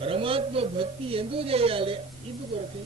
పరమాత్మ భక్తి ఎందుకు చేయాలి? ఇందుకొరకే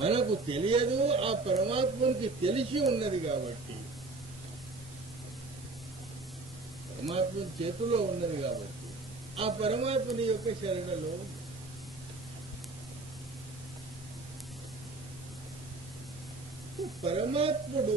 మనకు తెలియదు, ఆ పరమాత్మకి తెలిసి ఉన్నది కాబట్టి, పరమాత్మ చేతిలో ఉన్నది కాబట్టి ఆ పరమాత్మని యొక్క శరణలో పరమాత్ముడు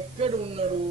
ఎక్కడ ఉన్నాడు,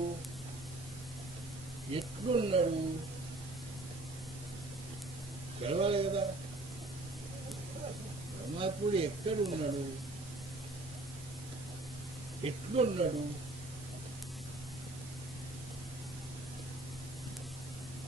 ఎట్లున్నాడు తెలవాలి కదా. పరమాత్ముడు ఎక్కడున్నాడు, ఎట్లున్నాడు,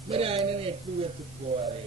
మరి ఆయనని ఎట్లు వెతుక్కోవాలి?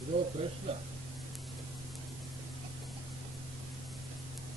ఇదో ప్రశ్న.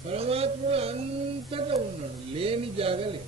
పరమాత్ముడు అంతటా ఉన్నాడు, లేని జాగలే.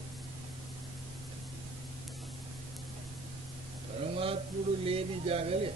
పరమాత్ముడు లేని జాగలే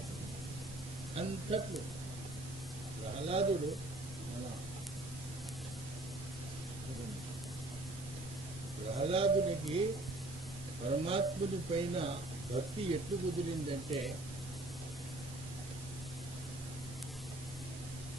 అంతట్లో. ప్రహ్లాదుడు ప్రహ్లాదునికి పరమాత్ముడి పైన భక్తి ఎట్లు కుదిరిందంటే,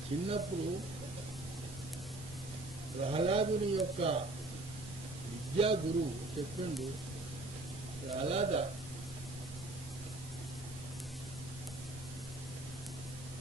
చిన్నప్పుడు ప్రహ్లాదుని యొక్క విద్యా గురువు చెప్పిండు, ప్రహ్లాద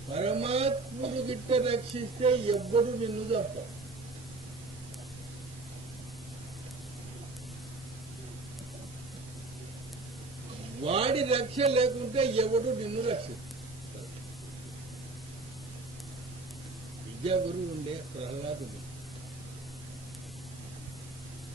పరమాత్ముడు గిట్ట రక్షిస్తే ఎవ్వడు నిన్ను తప్ప, వాడి రక్ష లేకుంటే ఎవడు నిన్ను రక్షిస్తాడు. విద్యా గురువు ఉండే ప్రహ్లాదుడు.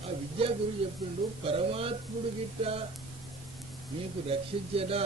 ఆ విద్యా గురువు చెప్పిండు, పరమాత్ముడు గిట్ట నీకు రక్షించడా,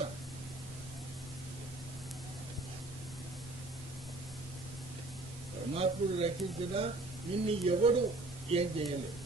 పరమాత్ముడు రక్షించినా నిన్ను ఎవడు ఏం చేయలేదు.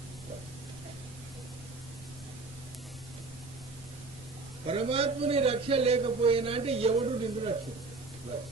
పరమాత్ముని రక్ష లేకపోయినా అంటే ఎవడు నిన్ను రక్షిస్తాడు.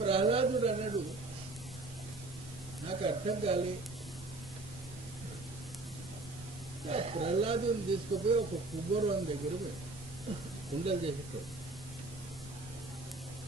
ప్రహ్లాదుడు అన్నాడు, నాకు అర్థం కాలే. ప్రహ్లాదుని తీసుకుపోయి ఒక కుబ్బరం దగ్గర కుండలు చేసేటోడు.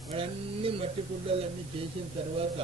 వాడన్ని మట్టి కుండలన్నీ చేసిన తర్వాత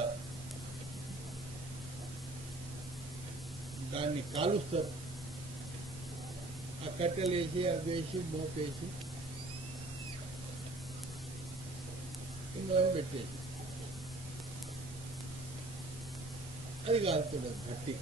దాన్ని కాలుస్తారు. ఆ కట్టెలు వేసి అవి వేసి మోపేసి ఇందులో పెట్టేసి అది కాలుతున్నది గట్టి.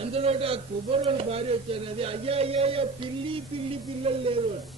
అందులో ఆ కుబ్బరోని భార్య వచ్చానది, అయ్యా అయ్యా అయ్యా పిల్లి పిల్లి పిల్లలు లేరు అని.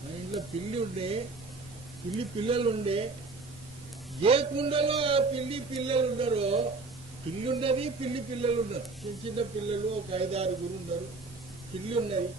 మా ఇంట్లో పిల్లి ఉండే, పిల్లి పిల్లలు ఉండే, ఏ కుండలో ఆ పిల్లి పిల్లలు ఉన్నారో, పిల్లి ఉన్నది పిల్లి పిల్లలు ఉన్నారు, చిన్న చిన్న పిల్లలు ఒక 5-6 ఉన్నారు, పిల్లి ఉన్నది.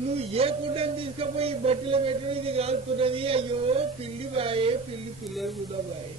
నువ్వు ఏ కుండని తీసుకుపోయి బట్టలు పెట్టడం ఇది కాలుతున్నది, అయ్యో పిల్లి బాయే, పిల్లి పిల్లలు కూడా బాయే.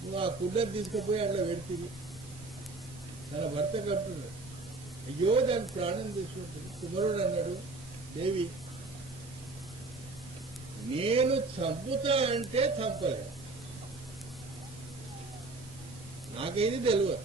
నువ్వు ఆ కుండని తీసుకుపోయి అట్లా పెడుతుంది. తన భర్త కట్టున్నాడు, అయ్యో దాని ప్రాణం తీసుకుంటుంది. కుమారుడు అన్నాడు, దేవి నేను చంపుతా అంటే చంపలేదు, నాకైతే తెలియదు.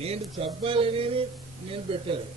నేను చంపాలనేది నేను పెట్టలేదు.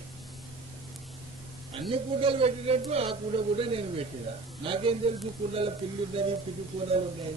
అన్ని కుండలు పెట్టినట్టు ఆ కుండ కూడా నేను పెట్టినా. నాకేం తెలుసు కుండల పిల్లి ఉన్నది, పిల్లి కూడలు ఉన్నాయి.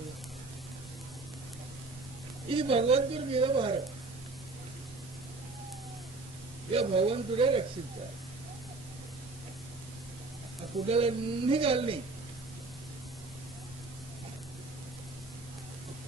ఇది భగవంతుడి మీద భారం. ఇక భగవంతుడే రక్షించాలి. ఆ కుండలన్నీ కాలినాయి.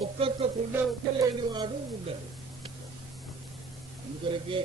ఒక్కొక్క కుండ లేని వాడు ఉండడు. అందుకొరకే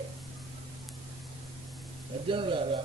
సజ్జనులారా,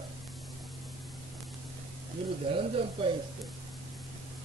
మీరు ధనం సంపాదిస్తే,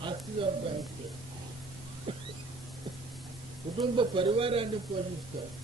ఆస్తి సంపాదిస్తే, కుటుంబ పరివారాన్ని పోషిస్తారు.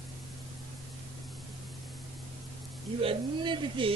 ఇవన్నిటికీ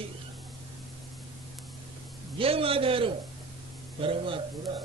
ఏం ఆధారం? పరమాత్ముడు.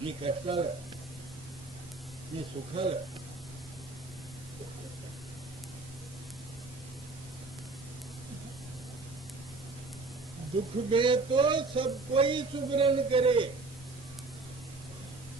నీ కష్టాల, నీ సుఖాల, सुख में तो सब कोई सुमरन करे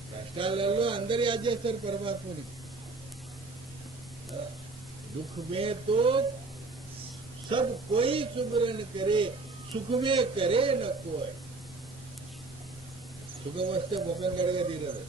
కష్టాలలో అందరు యాద్ చేస్తారు పరమాత్మని दुख में तो सब कोई सुमरन करे सुख में करे न कोई సుఖం వస్తే ముఖం కడగా తీరదు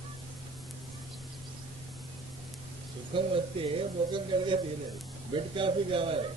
సుఖం వస్తే ముఖం కడగా తీరదు బెడ్ కాఫీ కావాలి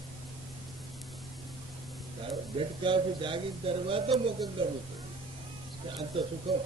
బెడ్ కాఫీ తాగిన తర్వాత ముఖం కడుగుతుంది అంత సుఖం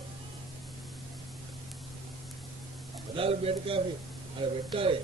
పదాలు బెడ్ కాఫీ అక్కడ పెట్టాలి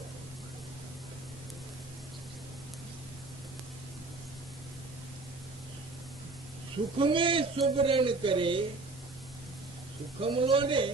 సుఖమే సుమరణ కరే సుఖంలోనే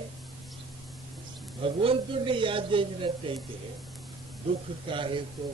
భగవంతుడిని యాద్ చేసినట్టయితే దుఃఖ కాహేకో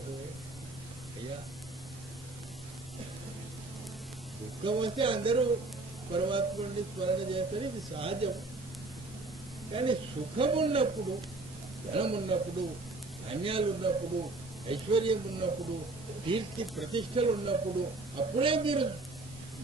అయ్యా దుఃఖం వస్తే అందరూ పరమాత్ముడిని స్మరణ చేస్తారు ఇది సహజం కానీ సుఖం ఉన్నప్పుడు ధనం ఉన్నప్పుడు ధాన్యాలు ఉన్నప్పుడు ఐశ్వర్యం ఉన్నప్పుడు కీర్తి ప్రతిష్టలు ఉన్నప్పుడు అప్పుడే మీరు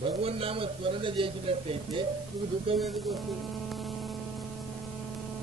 భగవన్నామ స్మరణ చేసినట్టయితే మీకు దుఃఖం ఎందుకు వస్తుంది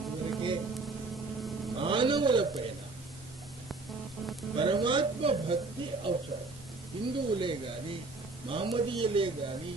ఇవరికి మానవుల పైన పరమాత్మ భక్తి అవసరం హిందువులే గాని మహమ్మదీయులే గాని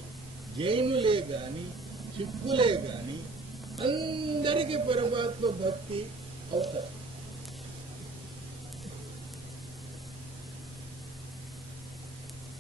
జైనులే గాని సిక్కులే గాని అందరికీ పరమాత్మ భక్తి అవసరం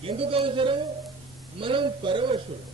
ఎందుకు అవసరం మనం పరవశుడు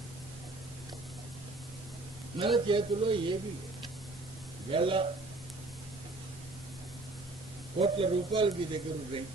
మన చేతిలో ఏమీ లేదు వేల కోట్ల రూపాయలు మీ దగ్గర ఉన్నాయి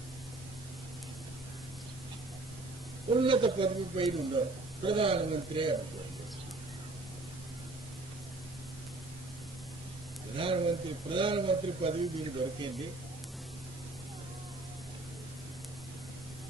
ఉన్నత పదవి పైన ఉన్నారు ప్రధానమంత్రి అనుకోండి ప్రధానమంత్రి పదవి మీకు దొరికింది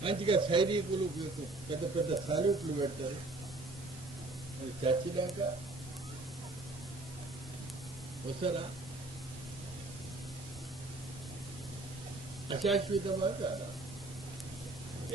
మంచిగా సైనికులు మీకు పెద్ద పెద్ద సాల్యూట్లు పెడతారు అది చచ్చినాక వస్తారా అశాశ్వతమా కాదా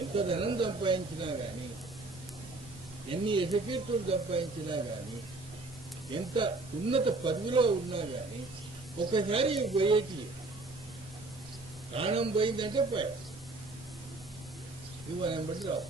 ఎంత ధనం సంపాదించినా గాని ఎన్ని యశకీర్తులు సంపాదించినా గాని ఎంత ఉన్నత పదవిలో ఉన్నా గాని ఒకసారి పోయేటి ప్రాణం పోయిందంటే పోయా ఇవి వనంబడి రావు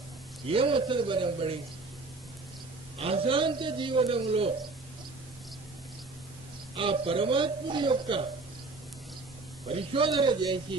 ఏమొస్తుంది వనంబడి అశాంత జీవనంలో ఆ పరమాత్ముడి యొక్క పరిశోధన చేసి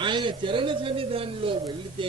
ఆయన చరణ సన్నిధానంలో వెళితే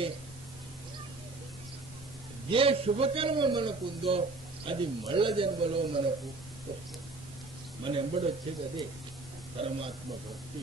ఏ శుభకర్మ మనకుందో అది మళ్ళ జన్మలో మనకు వస్తుంది మన ఎంబడి వచ్చేది అదే పరమాత్మ భక్తి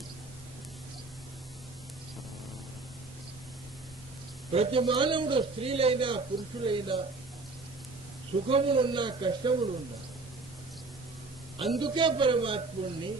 ప్రతి మానవుడు స్త్రీలైనా పురుషులైనా సుఖములున్నా కష్టములున్నా అందుకే పరమాత్ముణ్ణి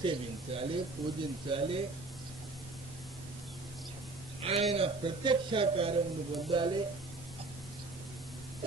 సేవించాలి పూజించాలి ఆయన ప్రత్యక్షాకారమును పొందాలి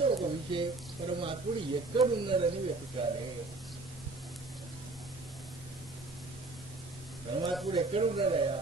ఒక విషయం పరమాత్ముడు ఎక్కడున్నాడని వెతకాలి పరమాత్ముడు ఎక్కడున్నాడయా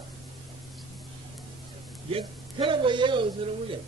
ఎక్కడ పోయే అవసరం లేదు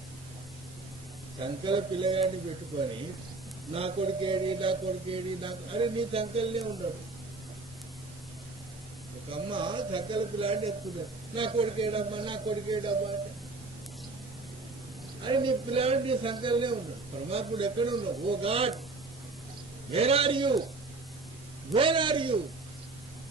సంకల పిల్లగాడిని పెట్టుకొని నా కొడుకేడి అరే నీ సంకలనే ఉన్నాడు ఒక అమ్మ సంకల పిల్లాడిని ఎత్తుకున్నాడు నా కొడుకేడమ్మా అంటే అరే నీ పిల్లాడు నీ సంకలనే ఉన్నాడు పరమాత్ముడు ఎక్కడ ఉన్నావు ఓ గాడ్ వేర్ ఆర్ యూ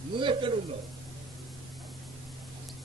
నువ్వెక్కడ ఉన్నావు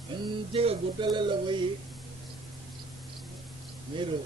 మంచిగా గుట్టలలో పోయి మీరు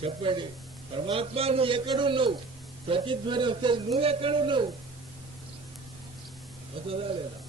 చెప్పండి పరమాత్మ నువ్వు ఎక్కడున్నావు ప్రతిధ్వని వస్తే నువ్వెక్కడున్నావు వస్తుందా లేదా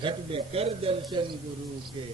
घट में कर दर्शन गुरु के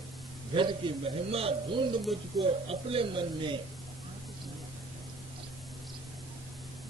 घट की महिमा ढूंढ मुझको अपने मन में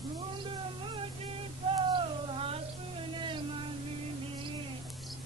ढूंढ मुझको अपने मन में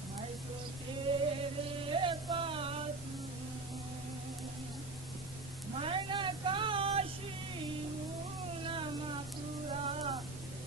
मैं तो तेरे पास मैं न काशी हूँ न मथुरा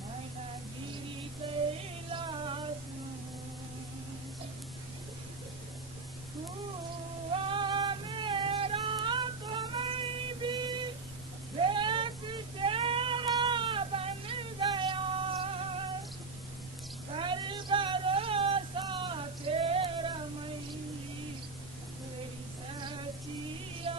मैं न गिरी कैलाश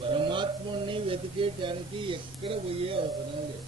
పరమాత్ముడిని వెతికేయడానికి ఎక్కడ పోయే అవసరం లేదు.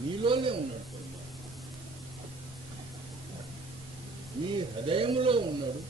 మీలోనే ఉన్నాడు పరమాత్మ. మీ హృదయంలో ఉన్నాడు,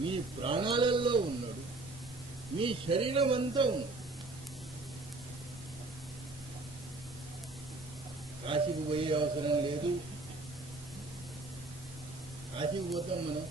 మీ ప్రాణాలలో ఉన్నాడు, మీ శరీరం అంతా ఉన్నాడు. కాశీకి పోయే అవసరం లేదు. కాశీకి పోతాం మనం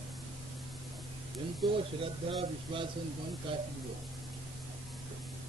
ఎంతో శ్రద్ధ విశ్వాసంతో కాశీకి పోతాం.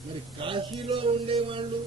మరి కాశీలో ఉండేవాళ్ళు,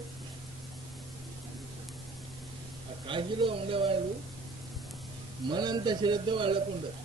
ఆ కాశీలో ఉండేవాళ్ళు మనంత శ్రద్ధ వాళ్ళకు ఉండదు.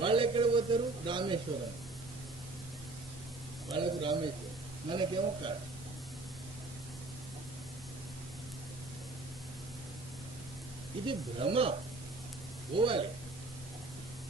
వాళ్ళు ఎక్కడ పోతారు? రామేశ్వరం. వాళ్ళకు రామేశ్వరం, మనకేమో కాశీ. ఇది భ్రమ. పోవాలి,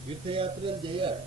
తీర్థయాత్రలు చేయాలి.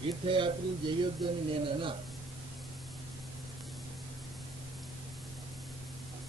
తీర్థయాత్రలు చేయొద్దని నేనన్నా,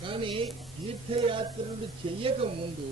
కానీ తీర్థయాత్రలు చెయ్యక ముందు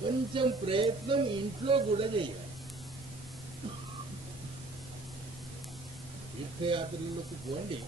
కొంచెం ప్రయత్నం ఇంట్లో కూడా చేయాలి. తీర్థయాత్రలకు పోండి,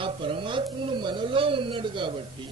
ఆ పరమాత్ముడు మనలో ఉన్నాడు కాబట్టి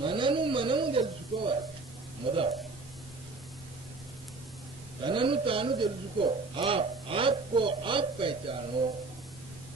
మనను మనము తెలుసుకోవాలి. మొదట తనను తాను తెలుసుకో. आपको आप पहचानो,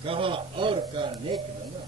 कहा और का नेक नम्र.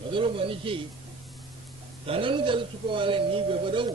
మొదలు మనిషి తనను తెలుసుకోవాలి. నీవెవరవు?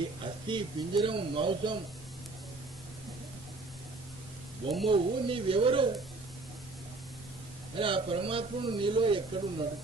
ఈ అస్థి పింజరం మాంసం బొమ్మవు, నీవెవరవు? అని ఆ పరమాత్ముడు నీలో ఎక్కడున్నాడు?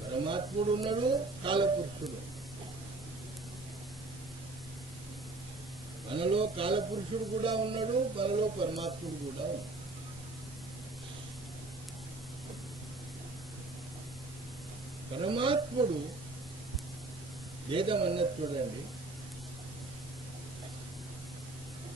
పరమాత్ముడు ఉన్నాడు, కాలపురుషుడు. మనలో కాలపురుషుడు కూడా ఉన్నాడు, మనలో పరమాత్ముడు కూడా ఉన్నాడు. పరమాత్ముడు వేదం అన్నది చూడండి,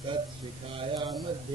తత్శిఖాయా మధ్య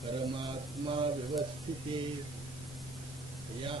పరమాత్మా వ్యవస్థితే. అయ్యా,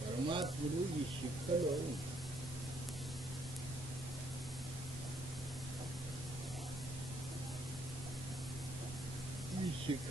పరమాత్ముడు ఈ శిఖలో ఉంది. ఈ శిఖ,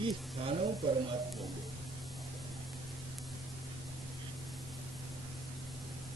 ఈ స్థానం పరమాత్మ ఉంది.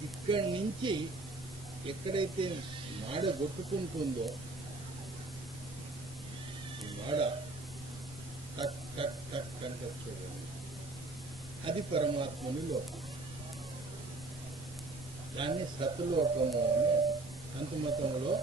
ఇక్కడి నుంచి ఎక్కడైతే మాడ కొట్టుకుంటుందో, ఈ మాడ టక్ టక్ టక్ అంటే చూడండి, అది పరమాత్ముని లోకం. దాన్ని సత్లోకము అని అంతమతంలో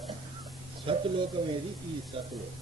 సత్లోకం ఏది? ఈ సత్లోకం.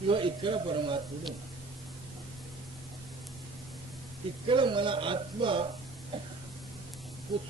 ఇగో ఇక్కడ పరమాత్ముడు, ఇక్కడ మన ఆత్మకు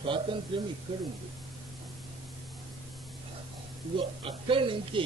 స్వాతంత్ర్యం ఇక్కడ ఉంది. ఇగో అక్కడి నుంచి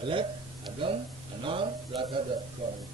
అలక్ అగం అనాం రాధాస్వామి,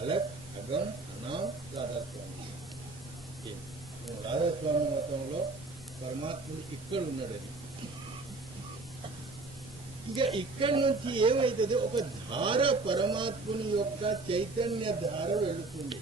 అలక్ అగం అనాం రాధాస్వామి. రాధాస్వామి మతంలో పరమాత్ముడు ఇక్కడ ఉన్నాడని. ఇక ఇక్కడి నుంచి ఏమైతుంది? ఒక ధార, పరమాత్ముని యొక్క చైతన్య ధార వెళుతుంది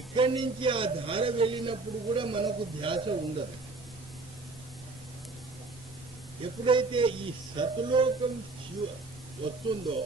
ఇక్కడి నుంచి ఆ ధార వెళ్ళినప్పుడు కూడా మనకు ధ్యాస ఉండదు. ఎప్పుడైతే ఈ సతులోకం వస్తుందో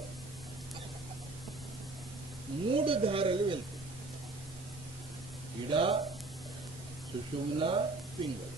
3 ధారలు వెళ్తాయి. ఇడా, సుషుమ్న, పింగళ.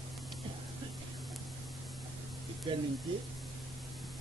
ఇక్కడి నుంచి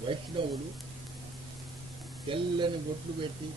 వైష్ణవులు తెల్లని బొట్లు పెట్టి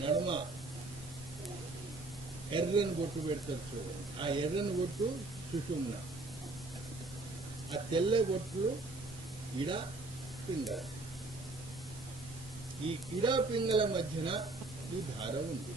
నడుమ ఎర్రని బొట్టు పెడతారు చూడండి. ఆ ఎర్రని బొట్టు సుషుమ్న, ఆ తెల్ల బొట్లు ఇడా, పింగళ. ఈ ఇడా పింగళ మధ్యన ఈ ధార ఉంది.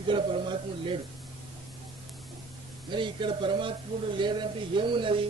ఇక్కడ పరమాత్ముడు లేడు. మరి ఇక్కడ పరమాత్ముడు లేడంటే ఏమున్నది?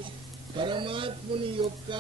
పరమాత్ముని యొక్క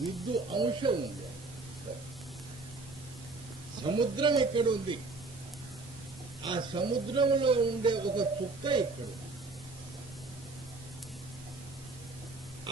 విద్యు అంశం ఉంది. సముద్రం ఇక్కడ ఉంది. ఆ సముద్రంలో ఉండే ఒక చుక్క ఇక్కడ.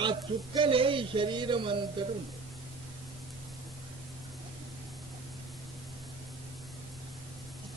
ఆ చుక్కనే ఈ శరీరం అంతటా ఉంది.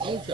అంశ.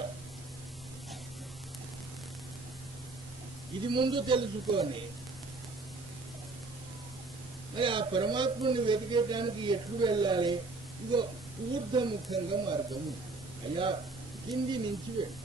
ఇది ముందు తెలుసుకొని మరి ఆ పరమాత్ముని వెతికేయడానికి ఎట్లు వెళ్ళాలి? ఇదో ఊర్ధముఖంగా మార్గం ఉంది. అయ్యా, కింది నుంచి వెళ్ళి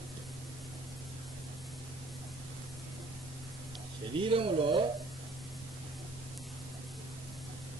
శరీరంలో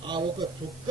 ఆ ఒక చుక్క,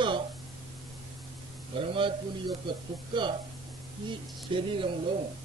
పరమాత్ముని యొక్క చుక్క ఈ శరీరంలో ఉంది.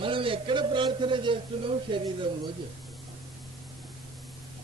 మనం ఎక్కడ ప్రార్థన చేస్తున్నాం? శరీరంలో చేస్తున్నాం.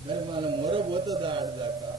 మరి మనం మొరబోతుందా ఆడదాకా?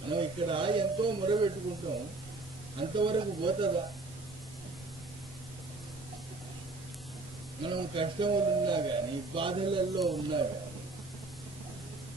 మనం ఇక్కడ ఎంతో మొరబెట్టుకుంటాం, అంతవరకు పోతుందా? మనం కష్టములు ఉన్నా కానీ, బాధలలో ఉన్నా కానీ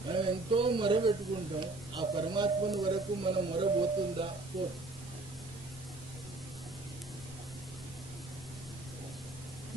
మనం ఎంతో మొరబెట్టుకుంటాం. ఆ పరమాత్మని వరకు మనం మొరబోతుందా? పోతుంది.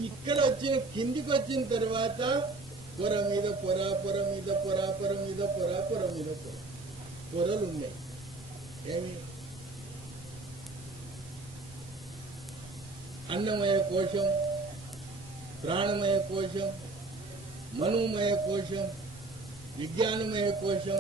ఇక్కడ వచ్చిన కిందికి వచ్చిన తర్వాత పొర మీద పొర, పొర మీద పొర, పొర మీద పొర, పొర మీద పొర, పొరలు ఉన్నాయి. ఏమి? అన్నమయ కోశం, ప్రాణమయ కోశం, మనోమయ కోశం, విజ్ఞానమయ కోశం,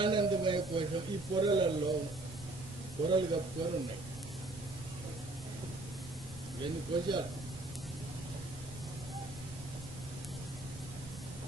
ఆనందమయ కోశం. ఈ పొరలలో పొరలు కప్పుకొని ఉన్నాయి. ఎన్ని కోశాలు?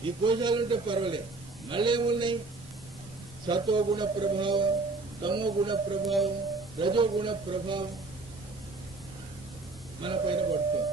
ఈ కోశాలుంటే పర్వాలేదు. మళ్ళీ ఏమున్నాయి? సతోగుణ ప్రభావం, తమోగుణ ప్రభావం, రజోగుణ ప్రభావం మన పైన పడుతుంది.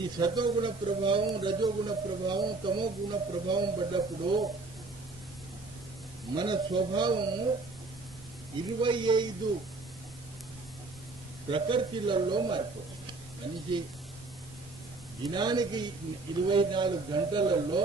ఈ సతోగుణ ప్రభావం, రజోగుణ ప్రభావం, తమోగుణ ప్రభావం పడ్డప్పుడు మన స్వభావము 25 ప్రకృతిలలో మారిపోతుంది. మనిషి దినానికి 24 గంటలలో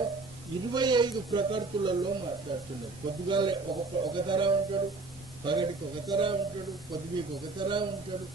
25 ప్రకృతులలో మాట్లాడుతున్నారు. పొద్దుగాలే ఒక తర ఉంటాడు, పగటికి ఒక తర ఉంటాడు, పొద్దుమీకి ఒక తర ఉంటాడు,